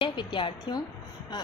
जय विद्यार्थियों,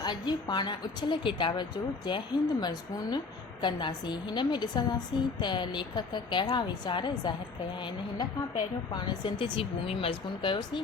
अॼु पाण उछल किताब जो जय हिंद मज़मून कंदासीं। हिन में ॾिसंदासीं त लेखक कहिड़ा वीचार ज़ाहिर कया आहिनि। हिन खां पहिरियों पाण सिंध जी भूमि मज़मून कयोसीं।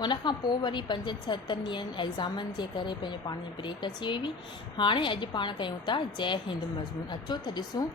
उन खां पोइ वरी 5-7 ॾींहंनि एग्ज़ामनि जे करे पंहिंजो पाण जी ब्रेक अची वई हुई। हाणे अॼु पाण कयूं था जय हिंद मज़मून। अचो त ॾिसूं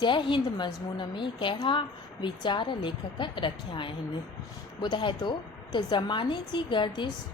जय हिंद मज़मून में कहिड़ा वीचार लेखक रखिया आहिनि। ॿुधाए थो त ज़माने जी गर्दिश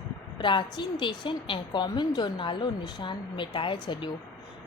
प्राचीन देशनि ऐं क़ौमुनि जो नालो निशान मिटाए छॾियो।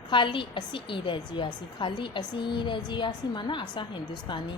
ख़ाली असीं ई रहिजी वियासीं माना असां हिंदुस्तानी,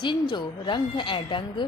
जिन जो रंग ऐं ढंग,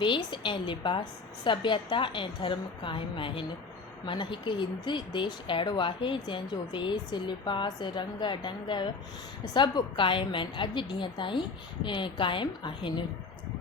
वेस ऐं लिबास, सभ्यता ऐं धर्म क़ाइमु आहिनि। माना हिकु हिंदू देश अहिड़ो आहे जंहिंजो वेस, लिबास, रंग ढंग सभु क़ाइमु आहिनि, अॼु ॾींहं ताईं क़ाइमु आहिनि।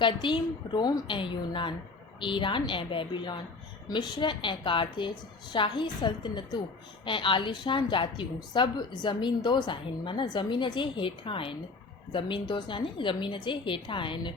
क़दीम रोम ऐं यूनान, ईरान ऐं बेबीलोन, मिस्र ऐं कार्थेज, शाही सल्तनतूं ऐं आलिशान जातियूं सभु ज़मीनदोज़ आहिनि, माना ज़मीन जे हेठां आहिनि। ज़मीनदोज़ यानी ज़मीन जे हेठां आहिनि।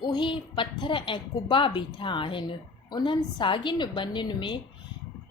उहे पथर ऐं कुबा बीठा आहिनि। उन्हनि साॻियुनि ॿनियुनि में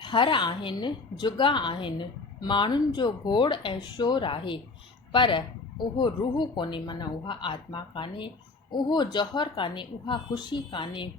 हर आहिनि, जुगा आहिनि। माण्हुनि जो घोड़ ऐं शोर आहे, पर उहो रूह कोन्हे, माना उहा आत्मा कान्हे, उहो जौहर कान्हे, उहा ख़ुशी कान्हे,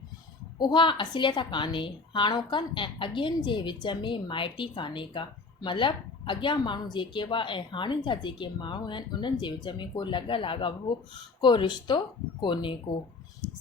उहा असलियत कान्हे। हाणोकनि ऐं अॻियनि जे विच में माइटी कान्हे का, मतिलबु अॻियां माण्हू जेके हुआ ऐं हाणे जा जेके माण्हू आहिनि उन्हनि जे विच में को लॻाव, को रिश्तो कोन्हे, को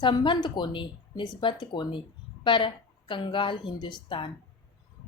संबंध कोन्हे, निस्बत कोन्हे। पर कंगाल हिंदुस्तान,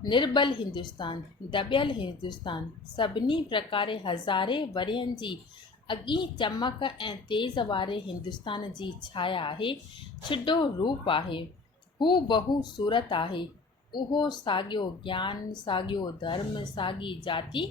निर्बल हिंदुस्तान, दॿियल हिंदुस्तान, सभिनी प्रकारे हज़ारे वरियनि जी अॻी चमक ऐं तेज़ वारे हिंदुस्तान जी छाया आहे, छिडो रूप आहे, हू बहु सूरत आहे। उहो साॻियो ज्ञान, साॻियो धर्म, साॻी जाति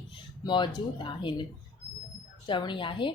मौजूदु आहिनि। चवणी आहे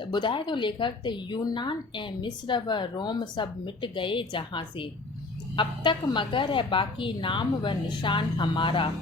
त ॿुधाए थो लेखक त यूनान ऐं मिस्र व रोम सभु मिट गए जहाँ से, अब तक मगर है बाकी नाम व निशान हमारा।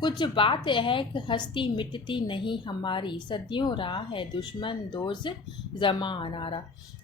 कुछ बात है कि हस्ती मिटती नहीं हमारी, सदियों रहा है दुश्मन दोज़ ज़मा अनारा।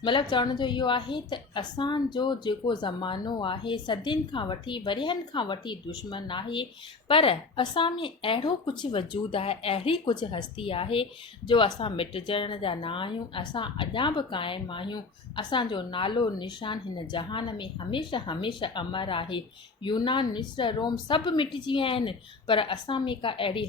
मतिलबु चवण जो इहो आहे त असांजो जेको ज़मानो आहे सदियुनि खां वठी, वरियनि खां वठी दुश्मन आहे, पर असां में अहिड़ो कुझु वजूदु आहे, अहिड़ी कुझु हस्ती आहे जो असां मिटजण जा न आहियूं, असां अञा बि क़ाइमु आहियूं। असांजो नालो निशान हिन जहान में हमेशह हमेशह अमर आहे। यूनान, मिस्र, रोम सभु मिटिजी विया आहिनि, पर असां में का अहिड़ी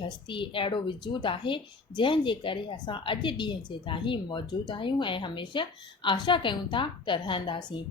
हस्ती, अहिड़ो वजूदु आहे जंहिंजे करे असां अॼु ॾींहं जे ताईं मौजूदु आहियूं ऐं हमेशह आशा कयूं था त रहंदासीं।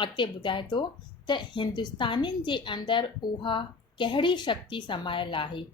अॻिते ॿुधाए थो त हिंदुस्तानियुनि जे अंदरि उहा कहिड़ी शक्ति समायल आहे,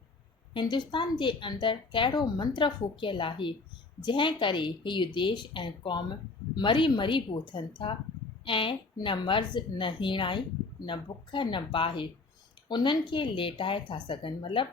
हिंदुस्तान जे अंदरि कहिड़ो मंत्र फूकियल आहे, जंहिं करे हीउ देश ऐं क़ौम मरी मरी बि उथनि था ऐं न मर्ज़, न हीणाई, न बुख, न बाहि उन्हनि खे लेटाए था सघनि। मतिलबु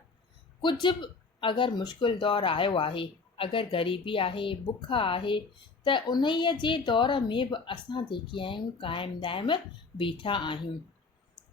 कुझु बि अगरि मुश्किल दौरु आयो आहे, अगरि ग़रीबी आहे, बुख आहे, त उन्हीअ जे दौर में बि असां जेके आहियूं क़ाइमु दाइमु बीठा आहियूं।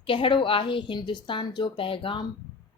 कहिड़ो आहे हिंदुस्तान जो पैगाम,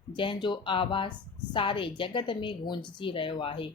जंहिंजो आवाज़ु सारे जगत में गूंजजी रहियो आहे।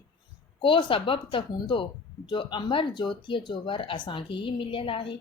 को सबबु त हूंदो जो अमर ज्योतिअ जो वर असांखे ई मिलियल आहे।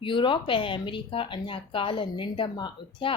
यूरोप ऐं अमेरिका अञा काल निंड मां उथिया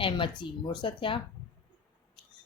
ऐं मची मुड़स थिया।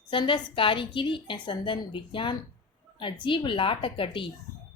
संदसि कारीगिरी ऐं संदन विज्ञान अजीब लाट कढी,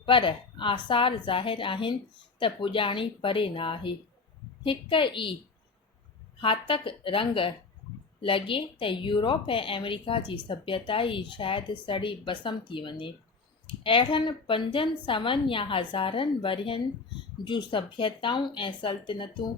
पर आसार ज़ाहिर आहिनि त पुॼाणी परे न आहे। हिकु ई हातक रंग लॻे त यूरोप ऐं अमेरिका जी सभ्यता ई शायदि सड़ी बसम थी वञे। अहिड़नि 500 या हज़ारनि वरियनि जूं सभ्यताऊं ऐं सल्तनतूं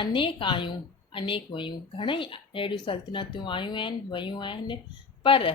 अनेक आयूं, अनेक वयूं। घणेई अहिड़ियूं सल्तनतूं आयूं आहिनि, वयूं आहिनि, पर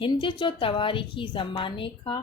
हिंद जो तवारीख़ी ज़माने खां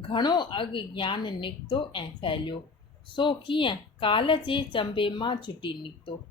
घणो अॻु ज्ञान निकितो ऐं फैलियो, सो कीअं काल जे चंबे मां छुटी निकितो।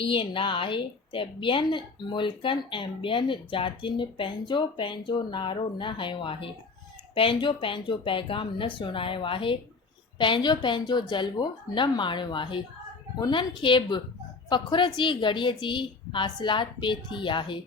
ईअं न आहे त ॿियनि मुल्कनि ऐं ॿियनि जातियुनि पंहिंजो पंहिंजो नारो न हंयो आहे, पंहिंजो पंहिंजो पैगाम न सुणायो आहे, पंहिंजो पंहिंजो जलवो न माणियो आहे। उन्हनि खे बि फ़ख़ुर जी घड़ीअ जी हासिलात पे थी आहे।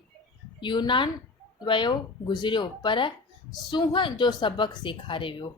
यूनान वयो गुज़रियो, पर सूंहं जो सबक़ु सेखारे वियो।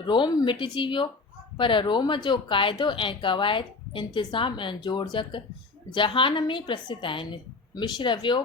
रोम मिटिजी वियो, पर रोम जो क़ाइदो ऐं क़वाइद, इंतिज़ाम ऐं जोड़जक जहान में प्रसिद्ध आहिनि। मिस्र वियो,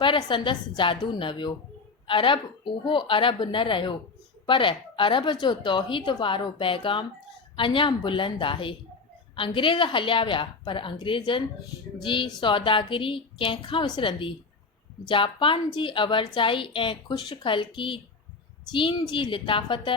पर संदसि जादू न वियो। अरब उहो अरब न रहियो, पर अरब जो तौहीद वारो पैगाम अञा बुलंद आहे। अंग्रेज़ हलिया विया, पर अंग्रेज़नि जी सौदागिरी कंहिंखां विसरंदी। जापान जी अवरचाई ऐं ख़ुशख़ल्क़ी, चीन जी लिताफ़त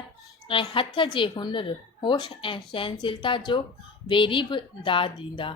ऐं हथ जे हुनर, होश ऐं सहनशीलता जो वेरी बि दाद ॾींदा।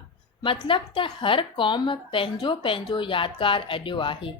मतिलब त हर क़ौम पंहिंजो पंहिंजो यादगार अॾियो आहे।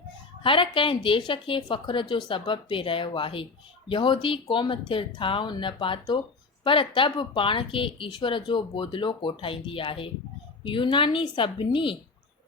हर कंहिं देश खे फ़ख्र जो सबबु पे रहियो आहे। यहूदी क़ौम थिर थांव न पातो, पर त बि पाण खे ईश्वर जो बोदलो कोठाईंदी आहे। यूनानी सभिनी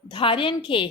धारियनि खे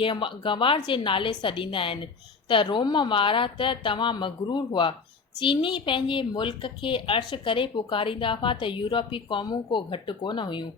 गंवार जे नाले सॾींदा आहिनि त रोम वारा त तव्हां मग़रूर हुआ। चीनी पंहिंजे मुल्क खे अर्श करे पुकारींदा हुआ त यूरोपी क़ौमूं को घटि कोन हुयूं।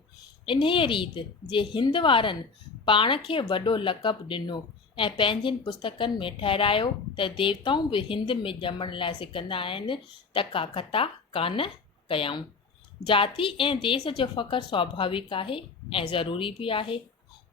इन्हीअ रीति जे हिंद वारनि पाण खे वॾो लक़ब ॾिनो ऐं पंहिंजनि पुस्तकनि में ठहिरायो त देवताऊं बि हिंद में ॼमण लाइ सिकंदा आहिनि त का कथा कान कयाऊं। जाति ऐं देश जो फ़ख्रु स्वाभाविक आहे ऐं ज़रूरी बि आहे।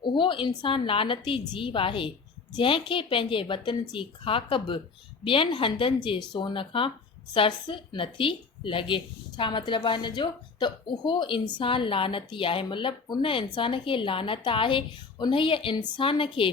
उहो इंसान लानती जीव आहे जंहिंखे पंहिंजे वतन जी खाक बि ॿियनि हंधनि जे सोन खां सरस नथी लॻे। छा मतिलबु आहे हिन जो? त उहो इंसान लानती आहे, मतिलबु उन इंसान खे लानत आहे। उन इंसान खे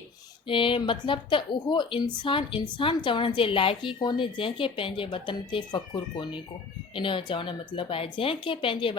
मतिलबु त उहो इंसान चवण जे लाइक़ु ई कोन्हे जंहिंखे पंहिंजे वतन ते फ़ख़ुरु कोन्हे को। इन जो चवण जो मतिलबु आहे जंहिंखे पंहिंजे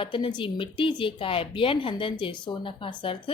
वतन जी मिटी जेका आहे ॿियनि हंधनि जे सोन खां सर्थ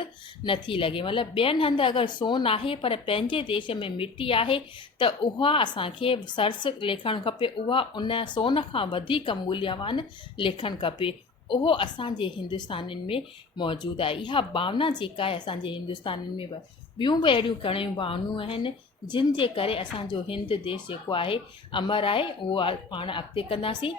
नथी लॻे। मतिलबु ॿियनि हंधि अगरि सोन आहे पर पंहिंजे देश में मिटी आहे त उहा असांखे सर्स लिखणु खपे, उहा उन सोन खां वधीक मूल्यवान लिखणु खपे। उहो असांजे हिंदुस्तानियुनि में मौजूदु आहे। इहा भावना जेका आहे असांजे हिंदुस्तानियुनि में ॿियूं बि अहिड़ियूं घणियूं भावनाऊं आहिनि जिन जे करे असांजो हिंद देश जेको आहे अमर आहे। उहो पाण अॻिते कंदासीं।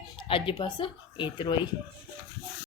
अॼु बसि एतिरो ई।